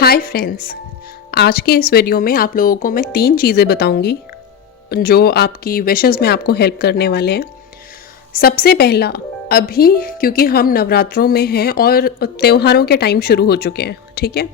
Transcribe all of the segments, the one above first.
Hi friends, आज के इस वीडियो में आप लोगों को मैं 3 चीज़ें बताऊंगी जो आपकी विशेस में आपको हेल्प करने वाले हैं। सबसे पहला, अभी क्योंकि हम नवरात्रों में हैं और त्योहारों के टाइम शुरू हो चुके हैं, ठीक है,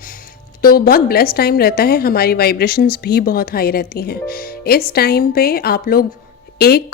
तो बहुत ब्लेस्ड टाइम रहता है, हमारी वाइब्रेशंस भी बहुत हाई रहती हैं। इस टाइम पे आप लोग एक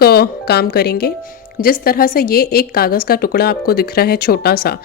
काम करेंगे। जिस तरह से ये एक कागज़ का टुकड़ा आपको दिख रहा है छोटा सा,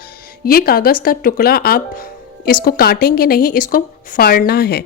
ये कागज़ का टुकड़ा आप इसको काटेंगे नहीं, इसको फाड़ना है,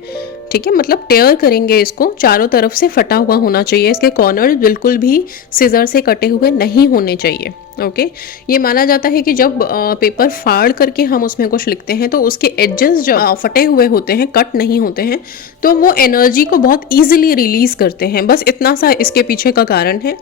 ठीक है, मतलब टेयर करेंगे इसको, चारों तरफ से फटा हुआ होना चाहिए, इसके कॉर्नर बिल्कुल भी सीजर से कटे हुए नहीं होने चाहिए। ओके, ये माना जाता है कि जब पेपर फाड़ करके हम उसमें कुछ लिखते हैं तो उसके एजेस जब फटे हुए होते हैं, कट नहीं होते हैं, तो वो एनर्जी को बहुत ईजिली रिलीज करते हैं। बस इतना सा इसके पीछे का कारण है।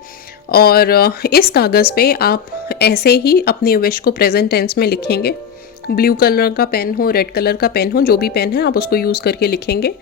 और इस कागज़ पे आप ऐसे ही अपनी विश को प्रेजेंट टेंस में लिखेंगे। ब्लू कलर का पेन हो, रेड कलर का पेन हो, जो भी पेन है आप उसको यूज़ करके लिखेंगे।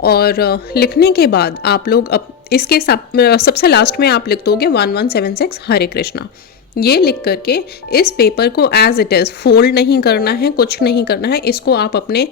और लिखने के बाद आप लोग अब इसके सबसे लास्ट में आप लिख दोगे 1176 हरे कृष्णा। ये लिख करके इस पेपर को एज इट इज़ फोल्ड नहीं करना है, कुछ नहीं करना है। इसको आप अपने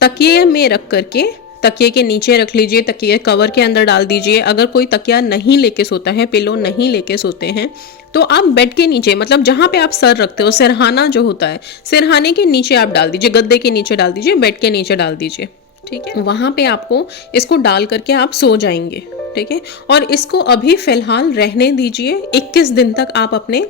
तकिए में रख करके, तकिए के नीचे रख लीजिए, तकिए कवर के अंदर डाल दीजिए। अगर कोई तकिया नहीं लेके सोता है, पिलो नहीं लेके सोते हैं, तो आप बेड के नीचे, मतलब जहाँ पे आप सर रखते हो, सिरहाना जो होता है, सिरहाने के नीचे आप डाल दीजिए, गद्दे के नीचे डाल दीजिए, बेड के नीचे डाल दीजिए, ठीक है। वहाँ पे आपको इसको डाल करके आप सो जाएंगे, ठीक है। और इसको अभी फ़िलहाल रहने दीजिए, 21 दिन तक आप अपने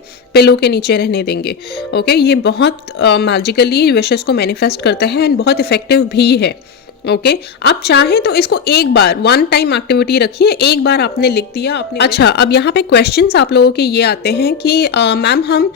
पिलो के नीचे रहने देंगे। ओके, ये बहुत मैजिकली विशेस को मैनिफेस्ट करता है एंड बहुत इफेक्टिव भी है। ओके, आप चाहें तो इसको एक बार वन टाइम एक्टिविटी रखिए, एक बार आपने लिख दिया अपने। अच्छा, अब यहाँ पे क्वेश्चंस आप लोगों के ये आते हैं कि मैम हम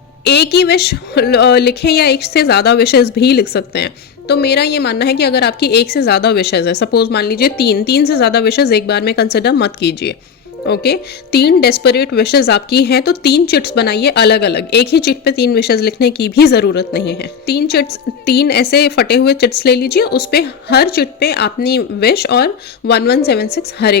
एक ही विश लिखें या एक से ज़्यादा विशेस भी लिख सकते हैं। तो मेरा ये मानना है कि अगर आपकी एक से ज़्यादा विशेस है, सपोज मान लीजिए तीन से ज़्यादा विशेस एक बार में कंसिडर मत कीजिए। ओके, 3 डेस्परेट विशेस आपकी हैं तो 3 चिट्स बनाइए अलग अलग। एक ही चिट पे 3 विशेस लिखने की भी ज़रूरत नहीं है। 3 ऐसे फटे हुए चिट्स ले लीजिए, उस पे हर चिट पे अपनी विश और 1176 हरे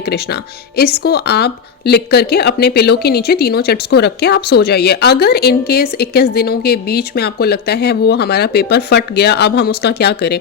कृष्णा, इसको आप लिख करके अपने पिलो के नीचे तीनों चिट्स को रख के आप सो जाइए। अगर इन केस 21 दिनों के बीच में आपको लगता है वो हमारा पेपर फट गया, अब हम उसका क्या करें,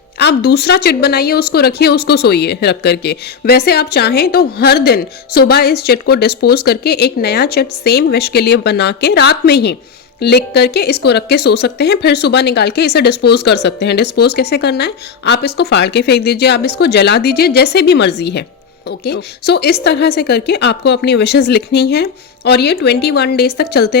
आप दूसरा चिट बनाइए, उसको रखिए, उसको सोइए रख करके। वैसे आप चाहें तो हर दिन सुबह इस चिट को डिस्पोज करके एक नया चिट सेम विश के लिए बना के रात में ही लिख करके इसको रख के सो सकते हैं। फिर सुबह निकाल के इसे डिस्पोज कर सकते हैं। डिस्पोज कैसे करना है, आप इसको फाड़ के फेंक दीजिए, आप इसको जला दीजिए, जैसे भी मर्जी है। ओके, सो इस तरह से करके आपको अपनी विशेस लिखनी है और ये 21 डेज तक चलते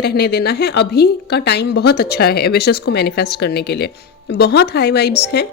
रहने देना है। अभी का टाइम बहुत अच्छा है विशेस को मैनिफेस्ट करने के लिए, बहुत हाई वाइब्स हैं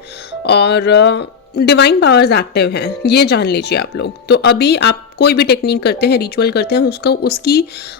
और डिवाइन पावर्स एक्टिव हैं, ये जान लीजिए आप लोग। तो अभी आप कोई भी टेक्निक करते हैं, रिचुअल करते हैं,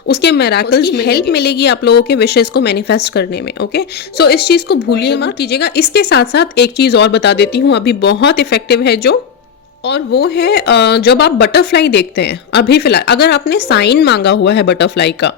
उसके मिरेकल्स में हेल्प मिलेगी आप लोगों के विशेस को मैनिफेस्ट करने में। ओके, सो इस चीज़ को भूलिए मत कीजिएगा। इसके साथ साथ एक चीज़ और बता देती हूँ, अभी बहुत इफेक्टिव है जो, और वो है जब आप बटरफ्लाई देखते हैं, अभी फिलहाल अगर आपने साइन मांगा हुआ है बटरफ्लाई का,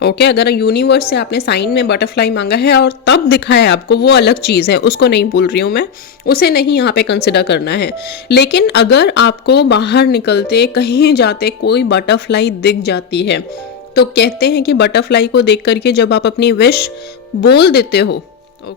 ओके, अगर यूनिवर्स से आपने साइन में बटरफ्लाई मांगा है और तब दिखा है आपको, वो अलग चीज़ है, उसको नहीं बोल रही हूँ मैं, उसे नहीं यहाँ पे कंसिडर करना है। लेकिन अगर आपको बाहर निकलते कहीं जाते कोई बटरफ्लाई दिख जाती है, तो कहते हैं कि बटरफ्लाई को देख करके जब आप अपनी विश बोल देते हो,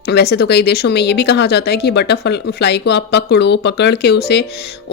वैसे तो कई देशों में ये भी कहा जाता है कि बटरफ्लाई को आप पकड़ के उसे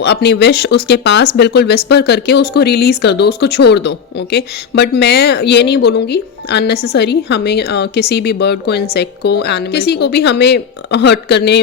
अपनी विश उसके पास बिल्कुल विस्पर करके उसको रिलीज कर दो, उसको छोड़ दो। ओके, बट मैं ये नहीं बोलूँगी अननेसेसरी हमें किसी भी बर्ड को, इंसेक्ट को, एनिमल किसी को भी हमें हर्ट करने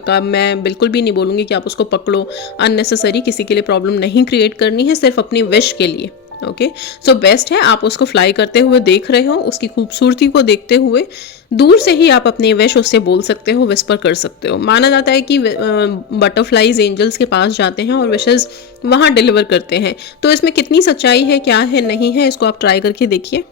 का मैं बिल्कुल भी नहीं बोलूँगी कि आप उसको पकड़ो। अननेसेसरी किसी के लिए प्रॉब्लम नहीं क्रिएट करनी है, सिर्फ अपनी विश के लिए। ओके, सो बेस्ट है आप उसको फ्लाई करते हुए देख रहे हो, उसकी खूबसूरती को देखते हुए दूर से ही आप अपनी विश उससे बोल सकते हो, विस्पर कर सकते हो। माना जाता है कि बटरफ्लाईज एंजल्स के पास जाते हैं और विशेस वहाँ डिलीवर करते हैं। तो इसमें कितनी सच्चाई है, क्या है, नहीं है, इसको आप ट्राई करके देखिए।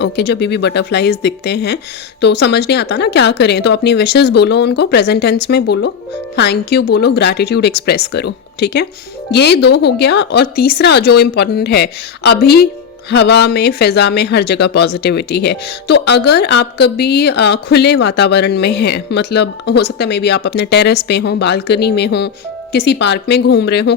ओके, जब भी बटरफ्लाईज दिखते हैं तो समझ नहीं आता ना क्या करें, तो अपनी विशेस बोलो, उनको प्रेजेंट टेंस में बोलो, थैंक यू बोलो, ग्रैटिट्यूड एक्सप्रेस करो, ठीक है। ये 2 हो गया। और तीसरा जो इम्पोर्टेंट है, अभी हवा में, फिजा में, हर जगह पॉजिटिविटी है। तो अगर आप कभी खुले वातावरण में हैं, मतलब हो सकता है मे बी आप अपने टेरेस पे हो, बालकनी में हो, किसी पार्क में घूम रहे हो,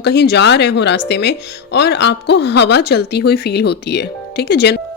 कहीं जा रहे हो रास्ते में और आपको हवा चलती हुई फील होती है, ठीक है,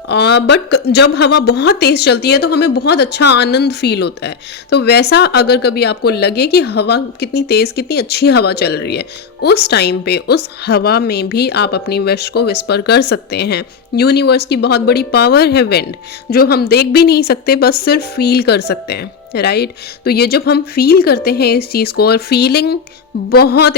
बट जब हवा बहुत तेज़ चलती है तो हमें बहुत अच्छा आनंद फील होता है। तो वैसा अगर कभी आपको लगे कि हवा कितनी तेज़, कितनी अच्छी हवा चल रही है, उस टाइम पे उस हवा में भी आप अपनी विश को विस्पर कर सकते हैं। यूनिवर्स की बहुत बड़ी पावर है विंड, जो हम देख भी नहीं सकते, बस सिर्फ फील कर सकते हैं, राइट। तो ये जब हम फील करते हैं इस चीज़ को, और फीलिंग बहुत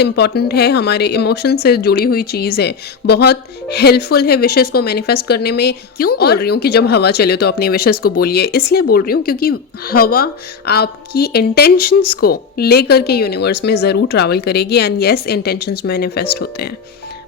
इंपॉर्टेंट है, हमारे इमोशन से जुड़ी हुई चीज़ है, बहुत हेल्पफुल है विशेस को मैनिफेस्ट करने में। क्यों बोल रही हूँ कि जब हवा चले तो अपनी विशेस को बोलिए, इसलिए बोल रही हूँ क्योंकि हवा आपकी इंटेंशंस को लेकर के यूनिवर्स में ज़रूर ट्रैवल करेगी। एंड यस, इंटेंशंस मैनिफेस्ट होते हैं।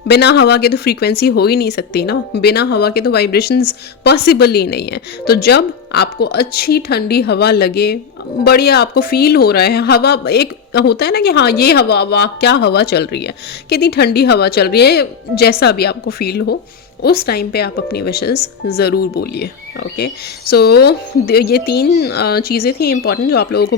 बिना हवा के तो फ्रीक्वेंसी हो ही नहीं सकती ना, बिना हवा के तो वाइब्रेशंस पॉसिबल ही नहीं है। तो जब आपको अच्छी ठंडी हवा लगे, बढ़िया आपको फील हो रहा है, हवा एक होता है ना कि हाँ ये हवा, वाह क्या हवा चल रही है, कितनी ठंडी हवा चल रही है, जैसा भी आपको फील हो, उस टाइम पे आप अपनी विशेस ज़रूर बोलिए। ओके, सो ये 3 चीज़ें थी इंपॉर्टेंट जो आप लोगों को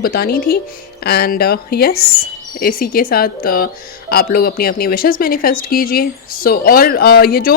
बतानी थी। एंड यस, इसी के साथ आप लोग अपनी अपनी विशेस मैनिफेस्ट कीजिए। सो और ये जो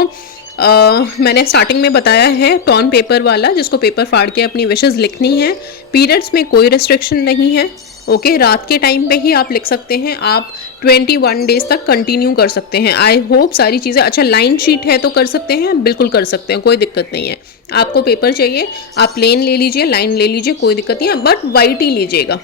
मैंने स्टार्टिंग में बताया है टॉन पेपर वाला, जिसको पेपर फाड़ के अपनी विशेस लिखनी है, पीरियड्स में कोई रेस्ट्रिक्शन नहीं है। ओके, रात के टाइम पे ही आप लिख सकते हैं, आप 21 डेज तक कंटिन्यू कर सकते हैं। आई होप सारी चीज़ें, अच्छा लाइन शीट है तो कर सकते हैं, बिल्कुल कर सकते हैं, कोई दिक्कत नहीं है। आपको पेपर चाहिए, आप प्लेन ले लीजिए, लाइन ले लीजिए, कोई दिक्कत नहीं है, बट वाइट ही लीजिएगा,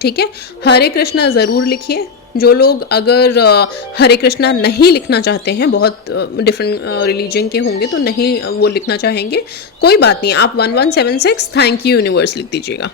ठीक है। हरे कृष्णा ज़रूर लिखिए। जो लोग अगर हरे कृष्णा नहीं लिखना चाहते हैं, बहुत डिफरेंट रिलीजन के होंगे तो नहीं वो लिखना चाहेंगे, कोई बात नहीं, आप 1176 थैंक यू यूनिवर्स लिख दीजिएगा,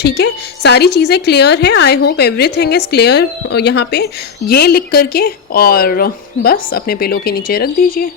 ठीक है। सारी चीज़ें क्लियर है, I hope everything is clear यहाँ पे। ये लिख करके और बस अपने पिलो के नीचे रख दीजिए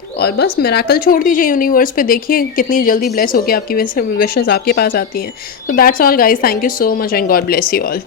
और बस मिराकल छोड़ दीजिए यूनिवर्स पे। देखिए कितनी जल्दी ब्लेस होके आपकी विशेस आपके पास आती हैं। तो that's all guys, thank you so much and God bless you all.